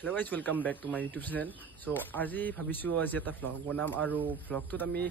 Hello guys, welcome back to my YouTube channel. So আজি ভাবিছো আজি এটা vlog বনাম আৰু vlogটোত আমি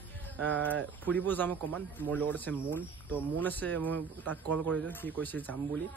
ফুৰিব যাম অকমান মোৰ লগত আছে মুন তো মুন আছে মই তাক কল কৰিলো সি কৈছে যাম বুলি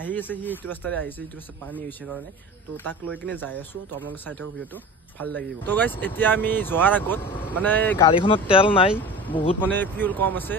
আহি আছে সি ইটো ৰাস্তাৰে আহিছে ইটো ৰাস্তা পানী হৈছে কাৰণে তো তাক লৈ কিনে যাই আছো তো আপোনালোকে চাই থাকক ভিডিওটো ভাল লাগিব তো গাইস এতিয়া আমি যোৱাৰ আগত মানে গাড়ীখনত তেল নাই বহুত মানে ফিউল কম আছে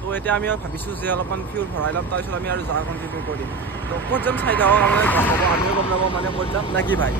তো এতিয়া আমি ভাবিছো যে অলপমান ফিউল ভৰাই লম তাৰ পিছত আমি আৰু যা কন্টিনিউ কৰিম তো ক'ত যাম চাই থাকক আপোনালোকে গম পাব আমিও গম নাপাব মানে ক'ত যাম নাকি ভাই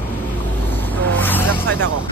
তো যাম চাই থাকক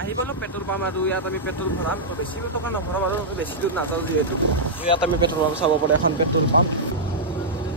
আহি গ'লো পেট্ৰল পাম্প আৰু ইয়াত আমি পেট্ৰল ভৰাম তো বেছি টকা নভৰাম আৰু বেছি দূৰ নাযাওঁ যিহেতু ইয়াত আমি পেট্ৰল পাম্প চাব পাৰে এখন পেট্ৰল পাম্প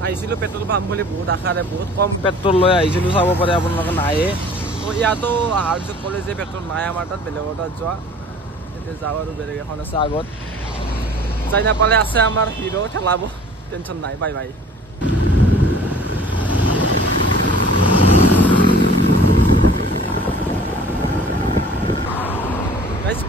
আহিছিলোঁ পেট্ৰল পাম্প বুলি বহুত আশাৰে বহুত কম পেট্ৰল লৈ আহিছিলোঁ চাব পাৰে আপোনালোকে নায়ে তো ইয়াতো অহাৰ পিছত ক'লে যে পেট্ৰল নাই আমাৰ তাত বেলেগৰ তাত যোৱা এতিয়া যাওঁ আৰু বেলেগ এখন আছে আগত যাই নাপালে আছে আমাৰ হিৰো ঠেলাব টেনশ্যন নাই বাই বাই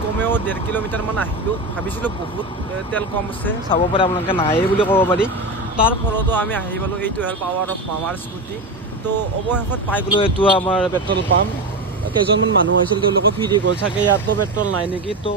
কমেও 1.5 কিলোমিটাৰ মান আহিলোঁ ভাবিছিলোঁ বহুত তেল কম আছে চাব পাৰে আপোনালোকে নায়ে বুলি ক'ব পাৰি তাৰ ফলতো আমি আহি পালোঁ এইটো হ'ল পাৱাৰ অফ মামাৰ স্কুটি তো অৱশেষত পাই গ'লোঁ এইটো আমাৰ পেট্ৰল পাম্প কেইজনমান মানুহ আহিছিল তেওঁলোকক ফ্ৰী গ'ল চাগে ইয়াতো পেট্ৰল নাই নেকি তো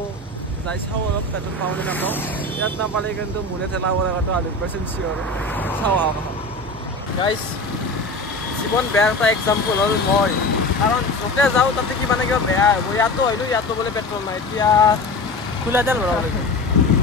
যাই চাওঁ অলপ পেট্ৰল পাওঁ নে নাপাওঁ ইয়াত নাপালে কিন্তু মোলে ঠেলা কৰাটো 100% চিয়'ৰ চাওঁ আহক গাইজ জীৱন বেয়া এটা এক্সাম্পল হ'ল মই কাৰণ য'তে যাওঁ তাতে কিবা নে কিবা বেয়া হ'ব ইয়াতো আহিলোঁ ইয়াতো বোলে পেট্ৰল নাই এতিয়া খোলা তেল ভৰাব লাগিব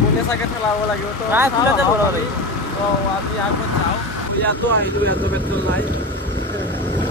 মোলে চাগে ঠেলাব লাগিব তো খোলা তেল ভৰাব লাগিব তো আমি আগত যাওঁ ইয়াতো আহিলোঁ ইয়াতো পেট্ৰল নাই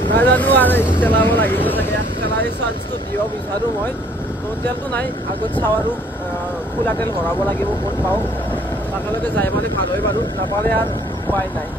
নাজানো আৰু ঠেলাব লাগিব চাগে ইয়াত ঠেলাৰ চান্সটো দিব বিচাৰোঁ মই তো তেলটো নাই আগত চাওঁ আৰু খোলা তেল ভৰাব লাগিব ক'ত পাওঁ তালৈকে যাই মানে ভাল হয় বাৰু নাপালে আৰু উপায় নাই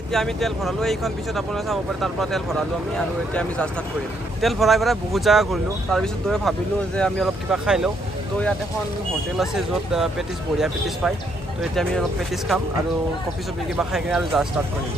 এতিয়া আমি তেল ভৰালোঁ এইখন পিছত আপোনালোকে চাব পাৰে তাৰ পৰা তেল ভৰালোঁ আমি আৰু এতিয়া আমি যা ষ্টাৰ্ট কৰিম তেল ভৰাই বহুত জেগা ঘূৰিলোঁ তাৰপিছত তই ভাবিলোঁ যে আমি অলপ কিবা খাই লওঁ তো ইয়াত এখন হোটেল আছে য'ত পেটিছ বঢ়িয়া পেটিছ পায় তো এতিয়া আমি অলপ পেটিছ খাম আৰু কফি চফি কিবা খাই কিনে আৰু যা ষ্টাৰ্ট কৰিম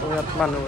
তো ইয়াত মানুহ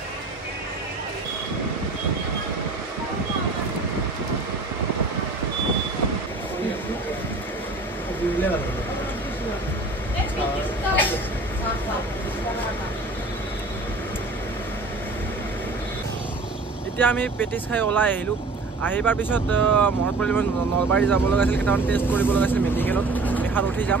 এতিয়া আমি পেটিছ খাই ওলাই আহিলোঁ আহিবাৰ পিছত মনত পৰিলে নলবাৰী যাব লগা আছিল কেইটামান টেষ্ট কৰিব লগা আছিল মেডিকেলত দেখাত উঠি যাম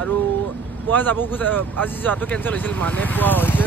আৰু পুৱা যাব খোজা আজি যোৱাটো কেঞ্চেল হৈছিল মানে পুৱা হৈছে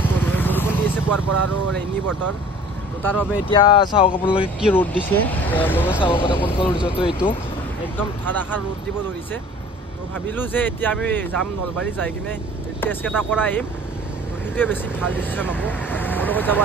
বৰষুণ দি আছে পুৱাৰ পৰা আৰু ৰেইনি বতৰ তো তাৰ বাবে এতিয়া চাওক আপোনালোকে কি ৰ'দ দিছে আপোনালোকে চাব পাৰে কোনখন ৰিজৰ্টটো এইটো একদম ধাৰাসাৰ ৰ'দ দিব ধৰিছে তো ভাবিলোঁ যে এতিয়া আমি যাম নলবাৰী যাই কিনে টেষ্টকেইটা কৰাই আহিম তো সেইটোৱে বেছি ভাল ডিচিশ্যন হ'ব মোৰ লগত যাব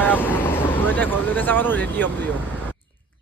এতিয়া ঘৰলৈকে যাম আৰু ৰেডি হ'ম দিয়ক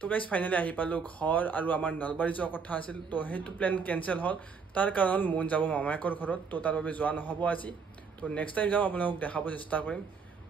তো গাইজ ফাইনেলি আহি পালোঁ ঘৰ আৰু আমাৰ নলবাৰী যোৱাৰ কথা আছিল তো সেইটো প্লেন কেঞ্চেল হ'ল তাৰ কাৰণত মুন যাব মামায়েকৰ ঘৰত তো তাৰ বাবে যোৱা নহ'ব আজি তো নেক্সট টাইম যাম আপোনালোকক দেখাব চেষ্টা কৰিম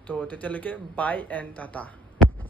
তো তেতিয়ালৈকে বাই এণ্ড টাটা